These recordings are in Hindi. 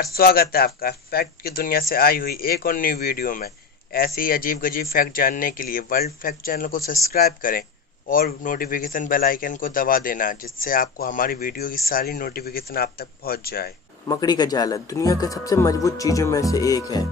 स्वागत है आपका फैक्ट की दुनिया से आई हुई एक और न्यू वीडियो में। ऐसे ही अजीब गजीब फैक्ट जानने के लिए वर्ल्ड फैक्ट चैनल को सब्सक्राइब करें और नोटिफिकेशन बेल आइकन को दबा देना, जिससे आपको हमारी वीडियो की सारी नोटिफिकेशन आप तक पहुंच जाए। मकड़ी का जाला दुनिया के सबसे मजबूत चीज़ों में से एक है।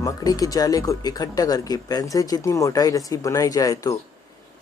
मकड़ी के जाले को इकट्ठा करके पेंसिल जितनी मोटाई रस्सी बनाई जाए तो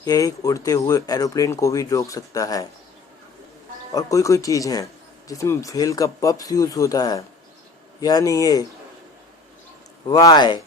यह एक उड़ते हुए एरोप्लेन को भी रोक सकता है। और कोई चीज़ है जिसमें व्हेल का पप्स यूज होता है, यानी ये वाई।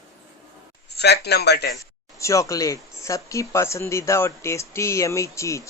Fact number 10। चॉकलेट सबकी पसंदीदा और टेस्टी यमी चीज।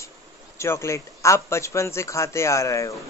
चॉकलेट आप बचपन से खाते आ रहे हो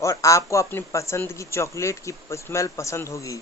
और आपको अपनी पसंद की चॉकलेट की स्मेल पसंद होगी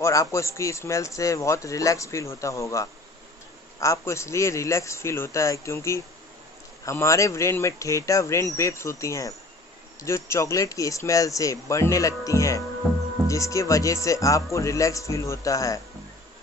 और आपको इसकी स्मेल से बहुत रिलैक्स फील होता होगा। आपको इसलिए रिलैक्स फील होता है क्योंकि हमारे ब्रेन में थीटा ब्रेन वेव्स होती हैं जो चॉकलेट की स्मेल से बढ़ने लगती हैं, जिसकी वजह से आपको रिलैक्स फील होता है।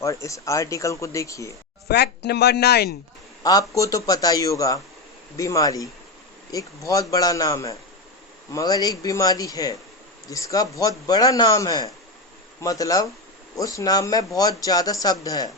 और इस आर्टिकल को देखिए। Fact number 9। आपको तो पता ही होगा, बीमारी एक बहुत बड़ा नाम है, मगर एक बीमारी है जिसका बहुत बड़ा नाम है। मतलब उस नाम में बहुत ज़्यादा शब्द है।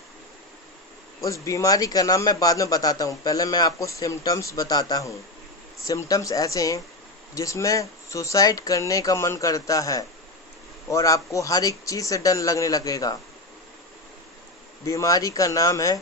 उस बीमारी का नाम मैं बाद में बताता हूँ, पहले मैं आपको सिम्टम्स बताता हूँ। सिम्टम्स ऐसे हैं जिसमें सुसाइड करने का मन करता है और आपको हर एक चीज़ से डर लगने लगेगा। बीमारी का नाम है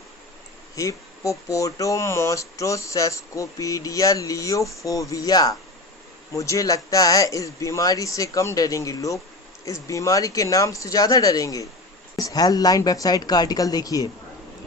हिप्पोपोटामोस्ट्रोसेस्कोपीडिया लियोफोबिया। मुझे लगता है इस बीमारी से कम डरेंगे लोग, इस बीमारी के नाम से ज़्यादा डरेंगे। इस हेल्पलाइन वेबसाइट का आर्टिकल देखिए।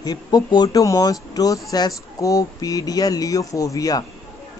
हिप्पोपोटामोस्ट्रोसेस्कोपीडिया लियोफोबिया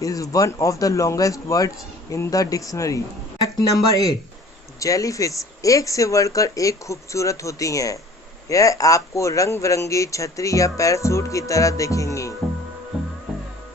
is one of the longest words in the dictionary. Fact number 8। Jellyfish एक से बढ़कर एक खूबसूरत होती हैं। यह आपको रंग बिरंगी छतरी या पैराशूट की तरह दिखेंगी।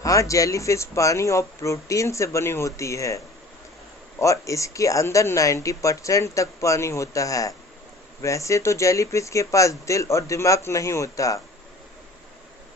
हाँ, जेलीफिश पानी और प्रोटीन से बनी होती है और इसके अंदर 90% तक पानी होता है। वैसे तो जेलीफिश के पास दिल और दिमाग नहीं होता,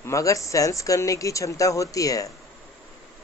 मगर सेंस करने की क्षमता होती है,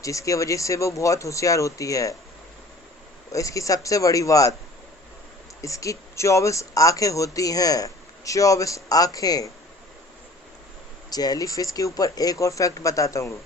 जिसकी वजह से वो बहुत होशियार होती है। और इसकी सबसे बड़ी बात, इसकी 24 आँखें होती हैं। 24 आँखें। जेलीफिश के ऊपर एक और फैक्ट बताता हूँ।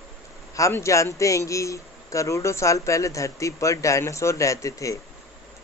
हम जानते हैं कि करोड़ों साल पहले धरती पर डायनासोर रहते थे,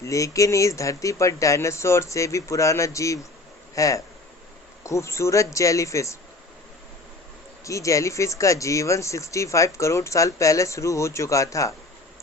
लेकिन इस धरती पर डायनासोर से भी पुराना जीव है खूबसूरत जेलीफिश। कि जेलीफिश का जीवन 65 करोड़ साल पहले शुरू हो चुका था,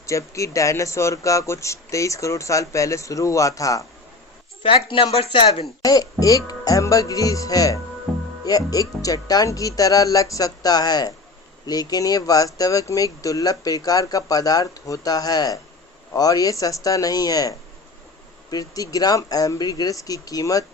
जबकि डायनासोर का कुछ 23 करोड़ साल पहले शुरू हुआ था। Fact number 7। यह एक एम्बरग्रीस है। यह एक चट्टान की तरह लग सकता है, लेकिन ये वास्तविक में एक दुर्लभ प्रकार का पदार्थ होता है और ये सस्ता नहीं है। प्रति ग्राम एम्बरग्रीस की कीमत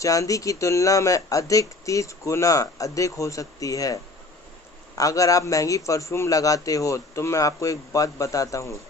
चांदी की तुलना में अधिक 30 गुना अधिक हो सकती है। अगर आप महंगी परफ्यूम लगाते हो तो मैं आपको एक बात बताता हूँ,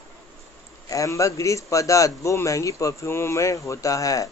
एम्बरग्रीस पदार्थ वो महंगी परफ्यूमों में होता है।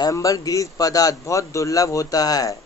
एम्बरग्रीस पदार्थ बहुत दुर्लभ होता है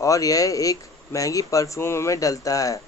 और यह एक महंगी परफ्यूमों में डलता है।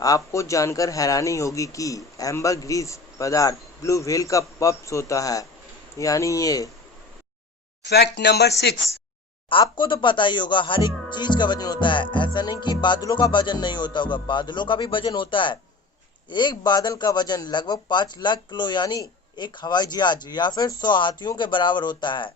आपको जानकर हैरानी होगी कि एम्बरग्रीस पदार्थ ब्लू व्हेल का पप्स होता है, यानी ये। Fact number 6। आपको तो पता ही होगा, हर एक चीज का वजन होता है। ऐसा नहीं कि बादलों का वजन नहीं होता होगा, बादलों का भी वजन होता है। एक बादल का वजन लगभग 5 लाख किलो, यानी एक हवाई जहाज या फिर 100 हाथियों के बराबर होता है।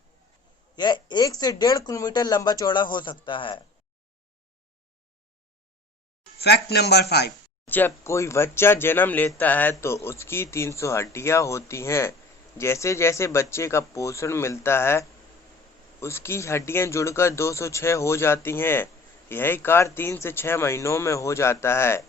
यह 1 से 1.5 किलोमीटर लंबा चौड़ा हो सकता है। Fact number 5। जब कोई बच्चा जन्म लेता है तो उसकी 300 हड्डियां होती हैं। जैसे जैसे बच्चे का पोषण मिलता है, उसकी हड्डियां जुड़कर 206 हो जाती हैं। यही कार्य 3 से 6 महीनों में हो जाता है।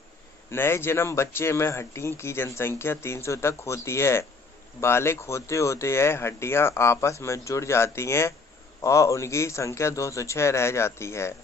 नए जन्म बच्चे में हड्डी की जनसंख्या 300 तक होती है। बालिग होते होते यह हड्डियां आपस में जुड़ जाती हैं और उनकी संख्या 206 रह जाती है।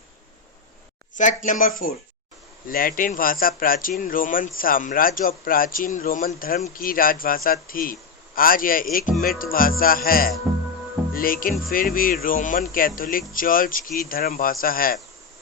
Fact number 4। लैटिन भाषा प्राचीन रोमन साम्राज्य और प्राचीन रोमन धर्म की राजभाषा थी। आज यह एक मृत भाषा है, लेकिन फिर भी रोमन कैथोलिक चर्च की धर्म भाषा है।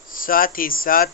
साथ ही साथ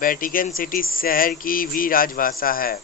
वेटिकन सिटी शहर की भी राजभाषा है।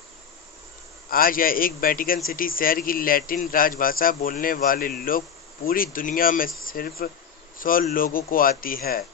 आज यह एक वेटिकन सिटी शहर की लैटिन राजभाषा बोलने वाले लोग पूरी दुनिया में सिर्फ 100 लोगों को आती है।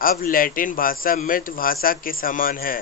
अब लैटिन भाषा मृत भाषा के समान है।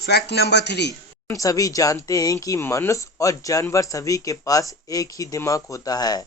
फैक्ट नंबर 3, हम सभी जानते हैं कि मनुष्य और जानवर सभी के पास एक ही दिमाग होता है,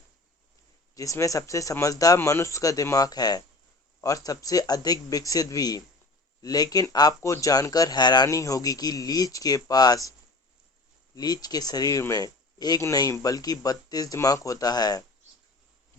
जिसमें सबसे समझदार मनुष्य का दिमाग है और सबसे अधिक विकसित भी। लेकिन आपको जानकर हैरानी होगी कि लीच के शरीर में एक नहीं बल्कि 32 दिमाग होता है।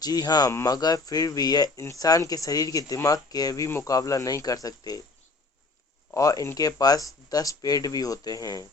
जी हाँ, मगर फिर भी यह इंसान के शरीर के दिमाग के भी मुकाबला नहीं कर सकते और इनके पास 10 पेट भी होते हैं।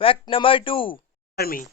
फैक्ट नंबर 2, आर्मी,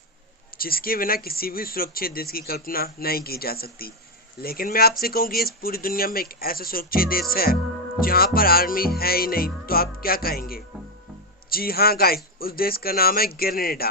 जिसके बिना किसी भी सुरक्षित देश की कल्पना नहीं की जा सकती। लेकिन मैं आपसे कहूँ कि इस पूरी दुनिया में एक ऐसा सुरक्षित देश है जहाँ पर आर्मी है ही नहीं, तो आप क्या कहेंगे? जी हाँ गाइस, उस देश का नाम है ग्रेनेडा,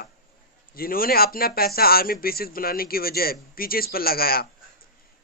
जिन्होंने अपना पैसा आर्मी बेसिस बनाने की बजाय बीचेस पर लगाया,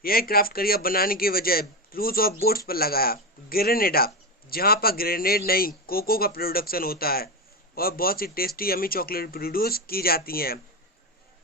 एयरक्राफ्ट कैरियर बनाने की बजाय क्रूज और बोट्स पर लगाया। ग्रेनेडा, जहाँ पर ग्रेनेड नहीं कोको का प्रोडक्शन होता है और बहुत सी टेस्टी यमी चॉकलेट प्रोड्यूस की जाती हैं।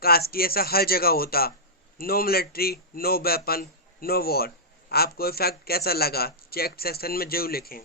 काश कि ऐसा हर जगह होता। No military, no weapon, no war. आपको ये फैक्ट कैसा लगा चैट सेक्शन में जरूर लिखें।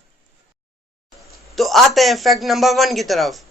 तो आते हैं फैक्ट नंबर 1 की तरफ।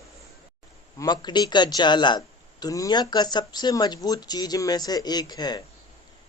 मकड़ी का जाला दुनिया का सबसे मजबूत चीज में से एक है।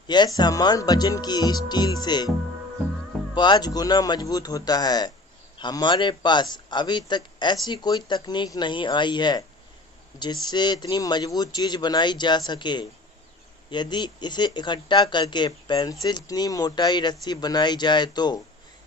यह समान वजन की स्टील से 5 गुना मजबूत होता है। हमारे पास अभी तक ऐसी कोई तकनीक नहीं आई है जिससे इतनी मजबूत चीज बनाई जा सके। यदि इसे इकट्ठा करके पेंसिल इतनी मोटाई रस्सी बनाई जाए तो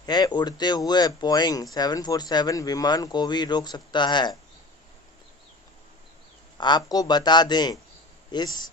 यह उड़ते हुए बोइंग 747 विमान को भी रोक सकता है। आपको बता दें, इस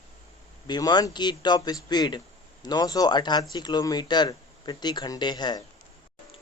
विमान की टॉप स्पीड 988 किलोमीटर प्रति घंटे है।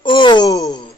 Oh,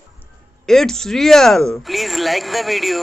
it's real. Please like the video.